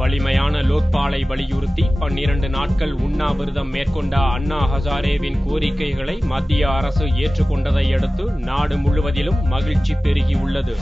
வலிமையான லோக்பாலை வலியுறுத்தி 12 நாட்கள் உண்ணாவிரதம் மேற்கொண்ட அண்ணா ஹசாரேவின் கோரிக்கைகளை மத்திய அரசு ஏற்றுக்கொண்டதை அடுத்து நாடு முழுவதிலும் மகிழ்ச்சி பெருகியுள்ளது.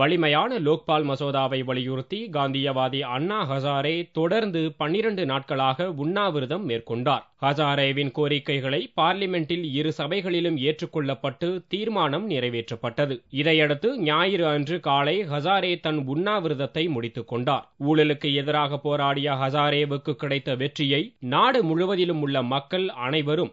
வலிமையான லோக்பால் மசோதாவை வலியுறுத்தி காந்தியவாதி அண்ணா ஹசாரே தொடர்ந்து 12 நாட்களாக உண்ணாவிரதம் மேற்கொண்டார். ஹசாரேவின் கோரிக்கைகளை பார்லிமெண்டில் இரு சபைகளிலும் ஏற்றுக்கொள்ளப்பட்டு தீர்மானம் நிறைவேற்றப்பட்டது. இதையடுத்து ஞாயிறு அன்று காலை ஹசாரே தன் உண்ணாவிரதத்தை முடித்துக் கொண்டார். ஊழலுக்கு எதிராக போராடிய ஹசாரேவுக்கு கிடைத்த வெற்றியை நாடு முழுவதிலும் உள்ள மக்கள் அனைவரும்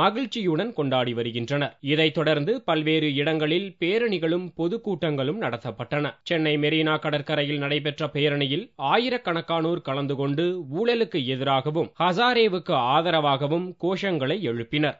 மகிழ்ச்சியுடன் கொண்டாடி வருகின்றனர். இதைத் தொடர்ந்து பல்வேறு இடங்களில் பேரணிகளும் பொதுக்கூட்டங்களும் நடத்தப்பட்டன. சென்னை மெரினா கடற்கரையில் நடைபெற்ற பேரணியில் ஆயிரக்கணக்கானோர் கலந்து கொண்டு ஊழலுக்கு எதிராகவும் ஹசாரேவுக்கு ஆதரவாகவும் கோஷங்களை எழுப்பினர்.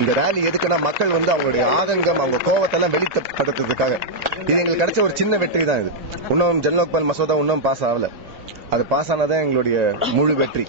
இந்த ரேலி எதுக்குன்னா மக்கள் அவங்களுடைய ஆதங்கம், அவங்க கோவத்தெல்லாம் வெளிப்படுத்துறதுக்காக. இது எங்களுக்கு கிடைச்ச ஒரு சின்ன வெற்றி தான். இது இன்னும் ஜன்லோக்பால் மசோதா இன்னும் பாஸ் ஆகல. அது பாஸ் ஆனாதான் எங்களுடைய முழு வெற்றி.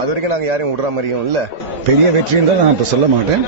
அது வரைக்கும் நாங்க யாரையும் விடுற மாதிரியும் இல்ல. பெரிய வெற்றின்னு தான் நான் இப்ப சொல்ல மாட்டேன்.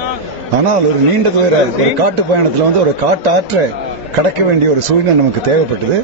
ஆனால் ஒரு நீண்ட தூர ஒரு காட்டு பயணத்துல ஒரு காட்டாற்ற கடக்க வேண்டிய ஒரு சூழ்நிலை நமக்கு தேவைப்பட்டது.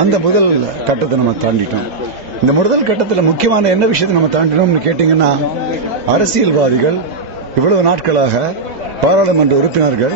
அந்த முதல் கட்டத்தை நம்ம தாண்டிட்டோம். இந்த முதல் கட்டத்தில் முக்கியமான என்ன விஷயத்தை நம்ம தாண்டினோம்னு கேட்டீங்கன்னா, அரசியல்வாதிகள் இவ்வளவு நாட்களாக பாராளுமன்ற உறுப்பினர்கள்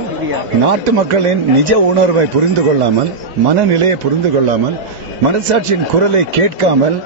நாட்டு மக்களின் நிஜ உணர்வை புரிந்து கொள்ளாமல், மனநிலையை புரிந்து கொள்ளாமல், மனசாட்சியின் குரலை கேட்காமல்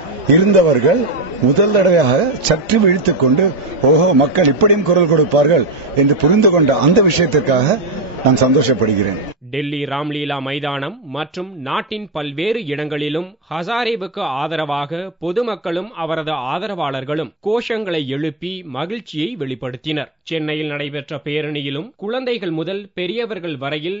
இருந்தவர்கள் முதல் தடவையாக சற்று விழித்துக் கொண்டு, ஓஹோ மக்கள் இப்படியும் குரல் கொடுப்பார்கள் என்று புரிந்து கொண்ட அந்த விஷயத்திற்காக நான் சந்தோஷப்படுகிறேன். டெல்லி ராம்லீலா மைதானம் மற்றும் நாட்டின் பல்வேறு இடங்களிலும் ஹசாரேவுக்கு ஆதரவாக பொதுமக்களும் அவரது ஆதரவாளர்களும் கோஷங்களை எழுப்பி மகிழ்ச்சியை வெளிப்படுத்தினர். சென்னையில் நடைபெற்ற பேரணியிலும் குழந்தைகள் முதல் பெரியவர்கள் வரையில்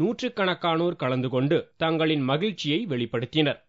நூற்றுக்கணக்கானோர் கலந்து கொண்டு தங்களின் மகிழ்ச்சியை வெளிப்படுத்தினர்.